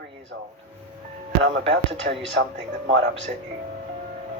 3 years old, and I'm about to tell you something that might upset you.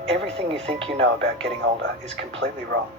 Everything you think you know about getting older is completely wrong.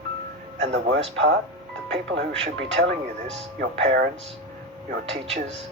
And the worst part, the people who should be telling you this, your parents, your teachers,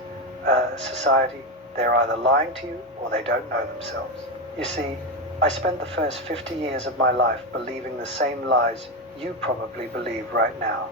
society, they're either lying to you or they don't know themselves. You see, I spent the first 50 years of my life believing the same lies you probably believe right now.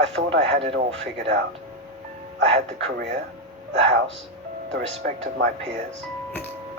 I thought I had it all figured out. I had the career, the house, the respect of my peers.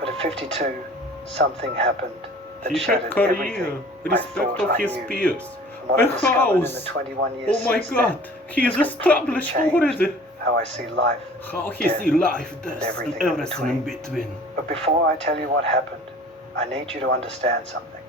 But at 52, something happened that He had shattered career, everything I respect thought of I his knew. peers, And what a I discovered in the house. 21 years Oh my since god, then he is has completely established changed already. how I see life, How he death, see life, death, and everything everything in in between. But before I tell you what happened, I need you to understand something.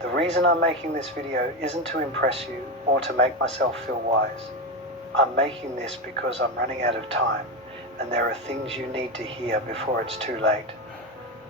The reason I'm making this video isn't to impress you or to make myself feel wise. I'm making this because I'm running out of time and there are things you need to hear before it's too late.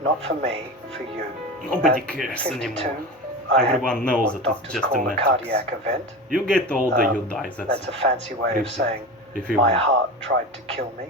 Not for me, for you. Nobody At cares 52, anymore. I had Everyone knows what that it's doctors just a call a matrix. cardiac event. You get older, you die. That's a fancy way of pretty, saying if you my want. heart tried to kill me.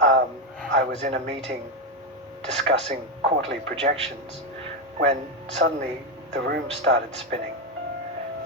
I was in a meeting discussing quarterly projections when suddenly the room started spinning.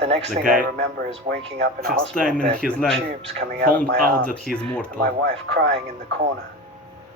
The next The thing I guy, remember is waking up in a first hospital time in bed his with life, tubes coming out of found my out that arms he is and my mortal. wife crying in the corner.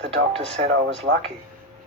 The doctor said I was lucky.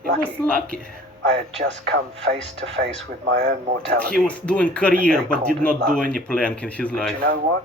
He was lucky. I had just come face to face with my own That mortality. he was doing career and they but did called it not do luck. any plank in his But life. you know what?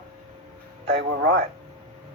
They were right.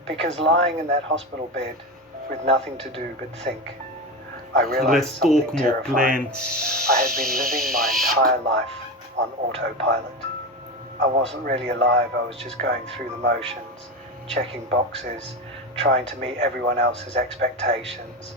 Because lying in that hospital bed with nothing to do but think, I realized Let's something talk more terrifying. plans. I had been living my entire life on autopilot. I wasn't really alive, I was just going through the motions, checking boxes, trying to meet everyone else's expectations.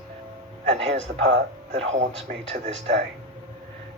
And here's the part that haunts me to this day.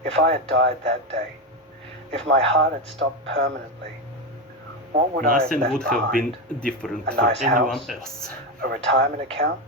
If I had died that day, if my heart had stopped permanently, what would I have Nothing left would have behind? been different A for nice anyone house? else. A retirement account?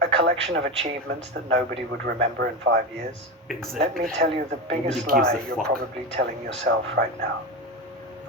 A collection of achievements that nobody would remember in 5 years? Let Exactly. me tell you the biggest Nobody gives lie a you're fuck. probably telling yourself right now.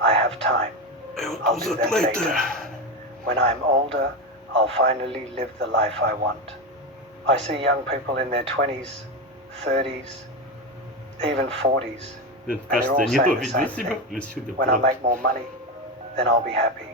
I have time. I'll do that later. When I'm older, I'll finally live the life I want. I see young people in their 20s, 30s, even 40s. Мне And they're кажется, all не то saying the ведь same себя, thing. ведь сюда When I правда. make more money, then I'll be happy.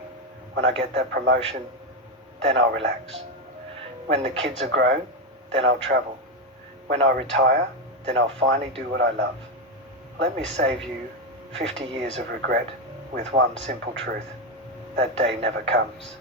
When I get that promotion, then I'll relax. When the kids are grown, then I'll travel. When I retire, then I'll finally do what I love. Let me save you 50 years of regret with one simple truth. That day never comes.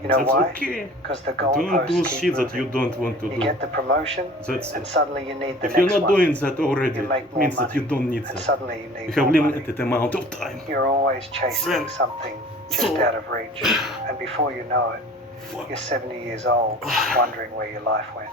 You know That's why? okay. Because the Don't do goalposts shit keep that you moving. don't want to You do. get the promotion, That's and it. suddenly you need the If you're next not one. doing that already, You make it more means that you money, don't need and that. suddenly you You need have more money. limited amount of time. You're always chasing Then- something just so- out of reach, and before you know it, Fuck. you're 70 years old, wondering where your life went.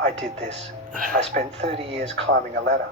I did this. I spent 30 years climbing a ladder,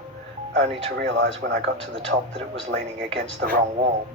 only to realize when I got to the top that it was leaning against the wrong wall.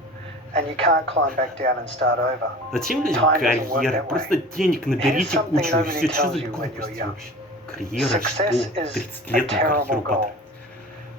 And you can't climb back down and start over. Зачем людям Time doesn't work карьера? that Просто way. денег наберите something кучу и nobody все. Что tells за you when you're глупости young. вообще? Карьера Success что? is 30 a лет на terrible карьеру goal. потратить.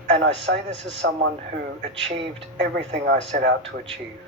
And I say this as someone who achieved everything I set out to achieve.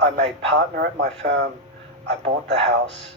I made partner at my firm, I bought the house,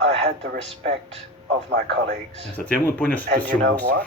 I had the respect of my colleagues. А затем он понял, что это And все you know мусор. what?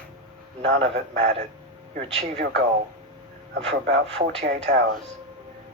None of it mattered. You achieve your goal, and for about 48 hours,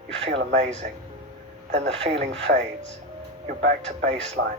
you feel amazing. Then the feeling fades. You're back to baseline.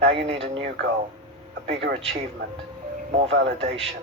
Now you need a new goal, a bigger achievement, more validation.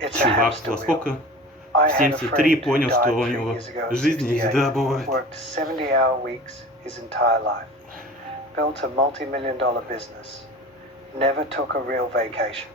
It's a Чувак, hamster во wheel. сколько? I В had a 73 friend who понял, died что у 3 него years ago at жизнь 68, езда бывает. worked 70-hour weeks his entire life, built a multi-million-dollar business, never took a real vacation,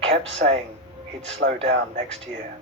kept saying he'd slow down next year.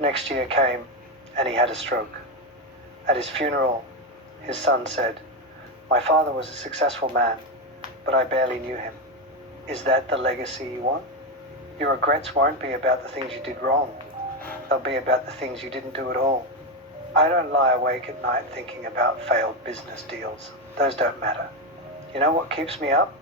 Next year came and he had a stroke. At his funeral, his son said, "My father was a successful man, but I barely knew him. Is that the legacy you want? Your regrets won't be about the things you did wrong. They'll be about the things you didn't do at all." I don't lie awake at night thinking about failed business deals. Those don't matter. You know what keeps me up?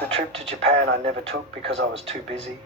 The trip to Japan I never took because I was too busy.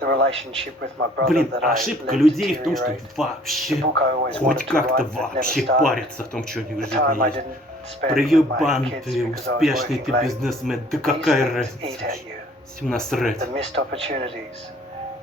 The relationship with my brother Блин, that I ошибка let людей в том, что deteriorate. вообще The book I always хоть wanted to как-то write that never вообще started. парятся о том, что у них в The жизни time I есть. didn't spend with my Проебан kids ты, because I was успешный working ты late. бизнесмен, да These какая things разница eat at вообще? you. Всем насрать. The missed opportunities,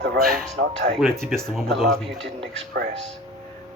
the roads not taken, Блядь, тебе самому the love you должно. didn't express,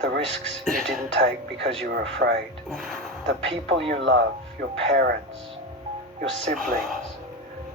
the risks you didn't take because you were afraid, the people you love, your parents, your siblings,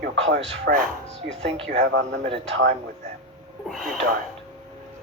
your close friends. You think you have unlimited time with them. You don't.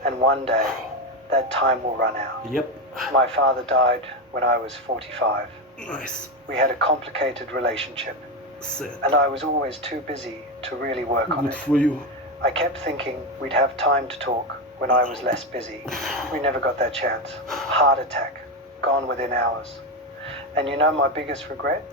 And one day, that time will run out. Yep. My father died when I was 45. Nice. We had a complicated relationship, Sad. and I was always too busy to really work on Good it. for you. I kept thinking we'd have time to talk when I was less busy. We never got that chance. Heart attack, gone within hours. And you know my biggest regret?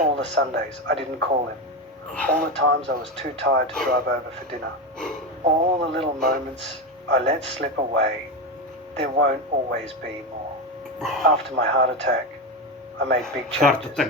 All the Sundays I didn't call him. All the times I was too tired to drive over for dinner. All the little moments I let slip away. There won't always be more. After my heart attack, I made big Харта changes. так.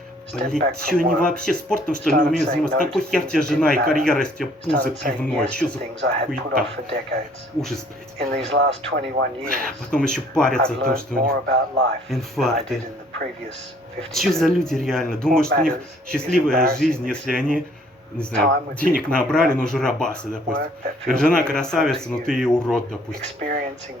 Stepped back Блять, что from они work. вообще спортом что ли не умеют заниматься? Какой хер тебе жена и карьера, если у тебя пузо Started saying пивное? yes Что to за things I had put хуета? off for decades. Ужас, блядь. In these last 21 years, Потом еще парятся I've о том, learned что у more них about life than I инфаркты. did in the previous 50 Что за years. люди реально? Думают, что у них счастливая жизнь, если они, не знаю, денег набрали, но жиробасы, допустим. Work that И feels жена meaningful красавица, to но you. ты и урод, допустим. Experiencing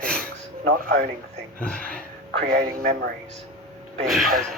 things, not owning things, creating memories, being present.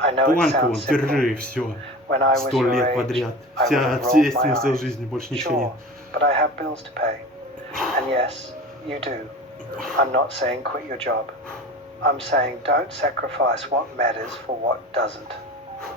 I know it Планку sounds simple. держи, и все. When I was 100 your лет age, подряд. I would Вся have rolled весь my смысл eyes. жизни, больше ничего нет. Sure, but I have bills to pay. And yes, you do. I'm not saying quit your job. I'm saying don't sacrifice what matters for what doesn't.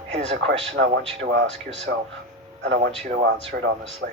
Here's a question I want you to ask yourself, and I want you to answer it honestly.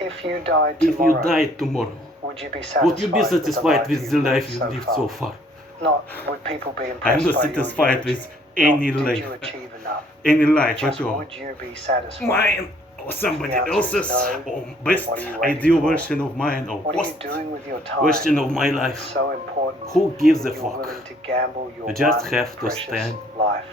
If you died If you tomorrow, die tomorrow, would you be would you be satisfied satisfied with the life you've you lived so far? Not would people be I'm impressed not by your satisfied eulogy. with any Not, did life, you achieve enough? any life Just at all. would you be satisfied? Mine or somebody The answer is else's, no. or best What are you waiting ideal for? version of mine, or What are you worst doing with your time? version of my life. So important. Who gives a that you're fuck? willing to gamble your You just one have to precious stand life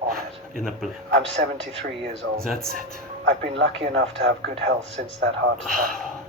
on it. In a plane. I'm 73 years old. That's it. I've been lucky enough to have good health since that heart attack.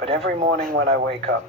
But every morning when I wake up,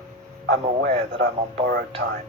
I'm aware that I'm on borrowed time.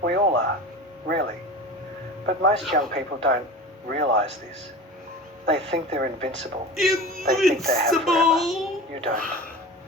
We all are, really. But most young people don't realize this. They think they're invincible. They think they have forever. You don't.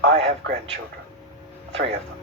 I have grandchildren, 3 of them.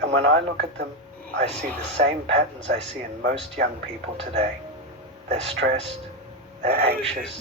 And when I look at them, I see the same patterns I see in most young people today. They're stressed, they're anxious,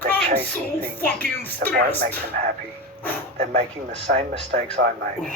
they're chasing things that won't make them happy. They're making the same mistakes I made.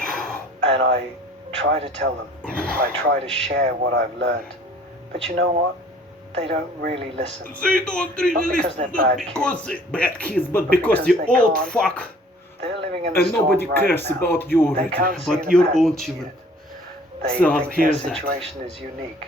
And I try to tell them, I try to share what I've learned. But you know what? They don't really listen. They don't Not really because they're listen, bad not because kids, they're bad kids, but but because because you they old can't fuck They're living in the and storm nobody right cares now. about you They already, can't see but the your patterns own children. yet. They So think their here's that. situation is unique,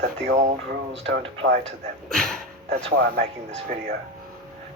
that the old rules don't apply to them. That's why I'm making this video.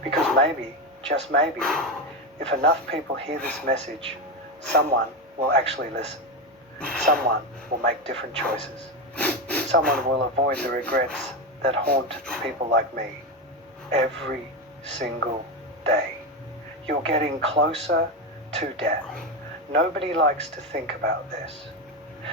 Because maybe, just maybe, if enough people hear this message, someone will actually listen. Someone will make different choices. Someone will avoid the regrets that haunt people like me every single day. You're getting closer to death. Nobody likes to think about this.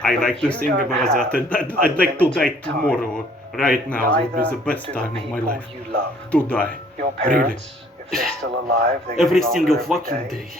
I But like to you think don't about have that. I'd like to die unlimited time. tomorrow. Right now would be Neither the best do time the of my people life. you love. To die. Your Really. parents, if they're still alive, they're Every getting single older fucking every day.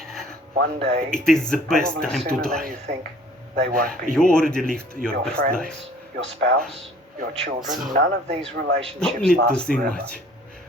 One day, It is the best probably time to sooner than die. you think, they won't be. You already lived your Your best friends, life. your spouse, your children, So, none of these Don't relationships need to last think forever. much.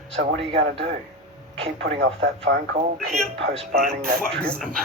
So what are you going to do? Keep putting off that phone call? Keep postponing that Fuck trip? them.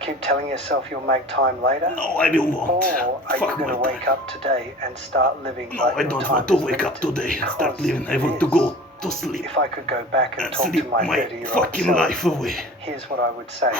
Keep telling yourself you'll make time later? No, I will not. Or are you Fuck going to my wake time. up today and start living No, like I your don't time want to is wake up limited? today and start Because living. I it want to is. go to sleep If I could go back and and talk to sleep my my 30-year-old fucking self, life away. here's what I would say.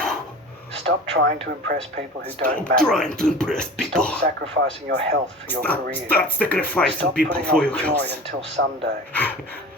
Stop trying to impress people who don't Stop matter. trying to impress people. Stop sacrificing your health for your career. Start sacrificing Stop people putting for off your joy health. until someday.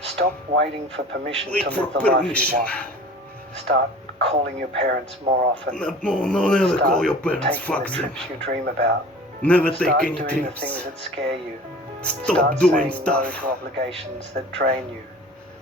Stop waiting for permission Wait to for live the life permission. you want. Start calling your parents more often. No, never Start call your parents. taking Fuck the them. trips you dream about. Never take Start any doing the things trips. that scare you. Stop Start doing saying no to stuff. obligations that drain you.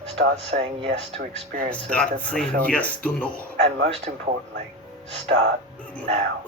Start saying yes to experiences Start that saying fulfill yes you. to no. And most importantly, start now.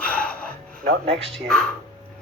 Not next year,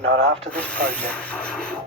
not after this project,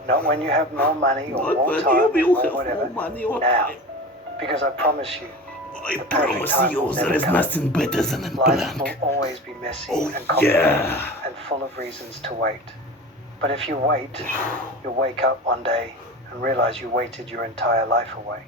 not when you have more money or Not more when time you will or have whatever. more money or Now. time. Because I promise you, I promise you, there is nothing better than a Life will blank. always be messy Oh, and complicated yeah. and full of reasons to wait. But if you wait, you'll wake up one day and realize you waited your entire life away.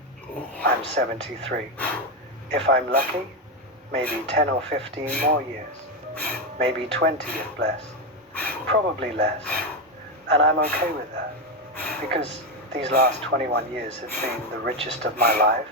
I'm 73. If I'm lucky, maybe 10 or 15 more years. Maybe 20 if less. Probably less. And I'm okay with that. Because these last 21 years have been the richest of my life.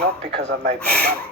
Not because I made more money.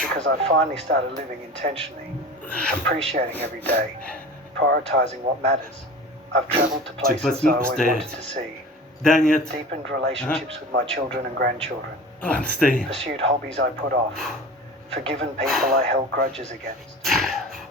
Because I finally started living intentionally. Appreciating every day. Prioritizing what matters. I've traveled to places I always wanted to see. Да нет. Deepened relationships with my children and grandchildren. I'm staying. Pursued hobbies I put off. Forgiven people I held grudges against.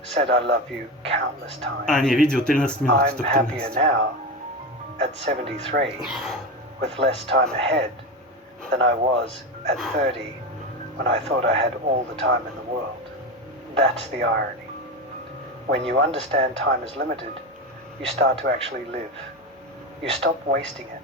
Said I love you countless times. А, не, видео 13 минут, I'm стоп, happier 13. now, at 73, with less time ahead than I was at 30 when I thought I had all the time in the world. That's the irony. When you understand time is limited, you start to actually live. You stop wasting it.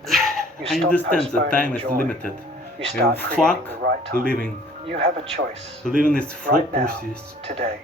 You I stop understand that time postponing is joy. limited. You And start creating fuck the right time. living. You have a choice. Living is for Right now, pussies. today.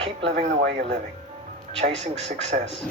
Keep living the way you're living. Chasing success.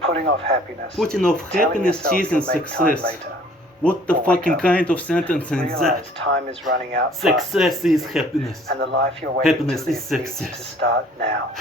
Putting off happiness. Putting off telling happiness, yourself chasing you'll make time success. later. What the Or wake fucking up. kind of sentence is Realize that? time is running out fast. Success is happiness. And the life you're waiting Happiness to is live needs to success. start now.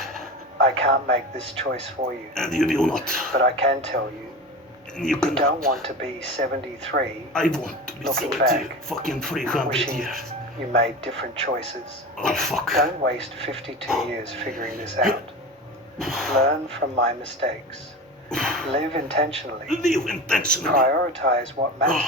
I can't make this choice for you, And you will not. but I can tell you, And you you cannot. don't want to be 73 I want to be Looking 70 back, fucking 300 wishing years. you made different choices. Oh fuck. Don't waste 52 years figuring this out. Learn from my mistakes. Live intentionally. Live intentionally. Prioritize what matters.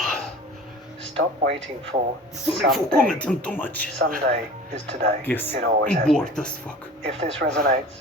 Stop waiting for Sorry for someday. commenting too much. Someday is today. Yes, It always I'm has bored been. as fuck. If this resonates,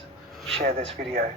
share this video.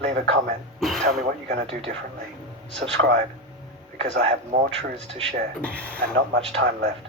Leave a comment. Tell me what you're going to do differently. Subscribe, because I have more truths to share and not much time left.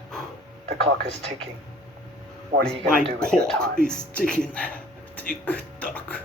The clock is ticking. What are you My going to do with your clock time? is ticking. Tick tock.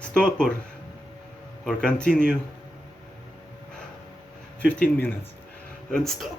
Stop or continue. 15 minutes and stop.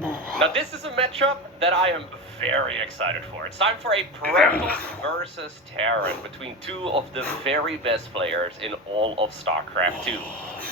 Now this is a matchup that I am very excited for. It's time for a Protoss versus Terran between two of the very best players in all of StarCraft 2.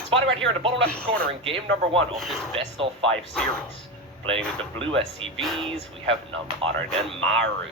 Spotted right here in the bottom left corner in game number 1 of this best of 5 series. Playing with the blue SCVs, we have none other than Maru.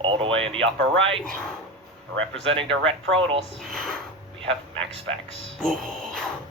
All the way in the upper right, representing the red Protoss, we have MaxPax.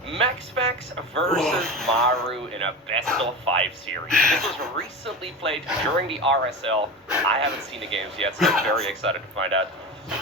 MaxPax versus Maru in a best of 5 series. This was recently played during the RSL. I haven't seen the games yet, so I'm very excited to find out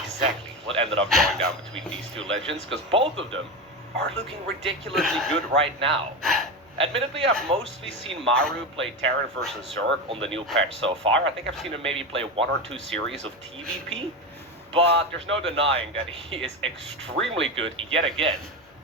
exactly what ended up going down between these two legends, because both of them are looking ridiculously good right now. Admittedly, I've mostly seen Maru play Terran versus Zerg on the new patch so far. I think I've seen him maybe play 1 or 2 series of TVP, but there's no denying that he is extremely good yet again.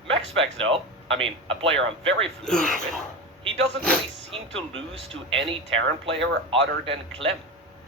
MaxPax though, I mean, a player I'm very familiar with, he doesn't really seem to lose to any Terran player other than Clem.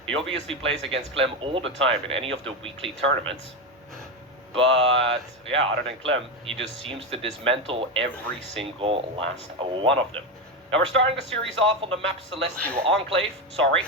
He obviously plays against Clem all the time in any of the weekly tournaments. But yeah, other than Clem, he just seems to dismantle every single last one of them. Now we're starting the series off on the map Celestial Enclave. Sorry,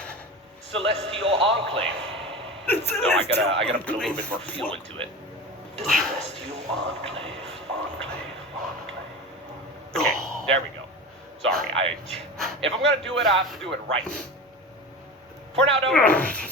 Celestial Enclave. No, I gotta put a little bit more feel into it. The Celestial Enclave. Okay, there we go. Sorry, if I'm gonna do it, I have to do it right. For now, though,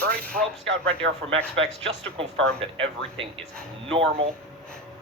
early probe scout right there for MaxPax, just to confirm that everything is normal.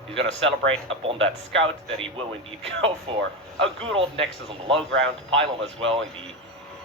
He's gonna celebrate upon that scout that he will indeed go for a good old Nexus on the low ground, pylon as well in the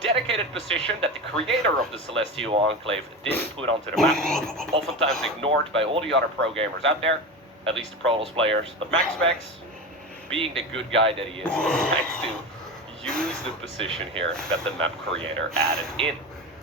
dedicated position that the creator of the Celestial Enclave did put onto the map, oftentimes ignored by all the other pro gamers out there, at least the Protoss players. But MaxPax, being the good guy that he is, decides to use the position here that the map creator added in.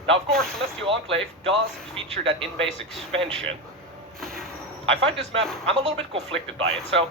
Now, of course, Celestial Enclave does feature that in-base expansion. I find this map, I'm a little bit conflicted by it, so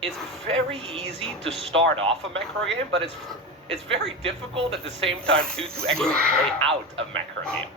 it's very easy to start off a macro game, but it's very difficult at the same time too to actually play out a macro game.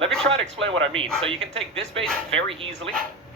Let me try to explain what I mean. So you can take this base very easily.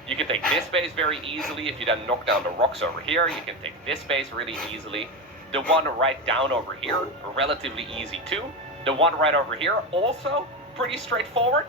You can take this base very easily if you then knock down the rocks over here. You can take this base really easily. The one right down over here, relatively easy too. The one right over here, also pretty straightforward.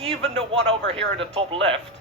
Even the one over here in the top left,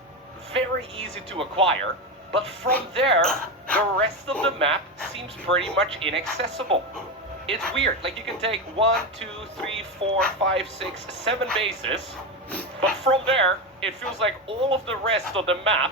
very easy to acquire. But from there, the rest of the map seems pretty much inaccessible. It's weird, like you can take 1, 2, 3, 4, 5, 6, 7 bases, but from there, it feels like all of the rest of the map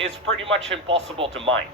is pretty much impossible to mine.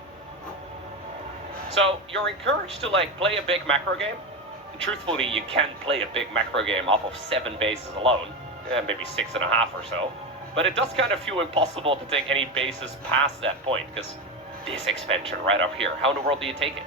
So you're encouraged to like play a big macro game. And truthfully, you can't play a big macro game off of 7 bases alone, maybe 6.5 or so. But it does kind of feel impossible to take any bases past that point, because this expansion right up here, how in the world do you take it,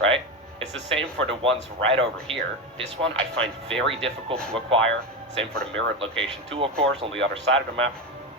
right? It's the same for the ones right over here. This one I find very difficult to acquire. Same for the mirrored location too, of course, on the other side of the map.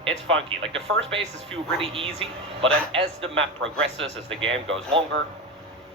It's funky. Like the first bases feel really easy, but then as the map progresses, as the game goes longer,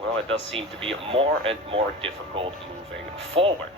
well, it does seem to be more and more difficult moving forward.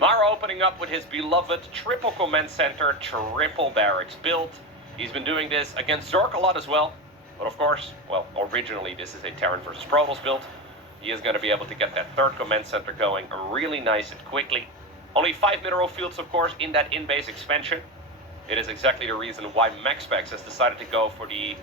Mara opening up with his beloved triple command center, triple barracks build. He's been doing this against Zork a lot as well. But of course, well, originally this is a Terran versus Protoss build. He is going to be able to get that third command center going really nice and quickly. Only 5 mineral fields, of course, in that in-base expansion. It is exactly the reason why MaxPax has decided to go for the,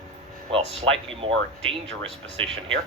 well, slightly more dangerous position here.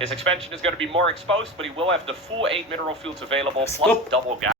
His expansion is going to be more exposed, but he will have the full 8 mineral fields available, plus double gas.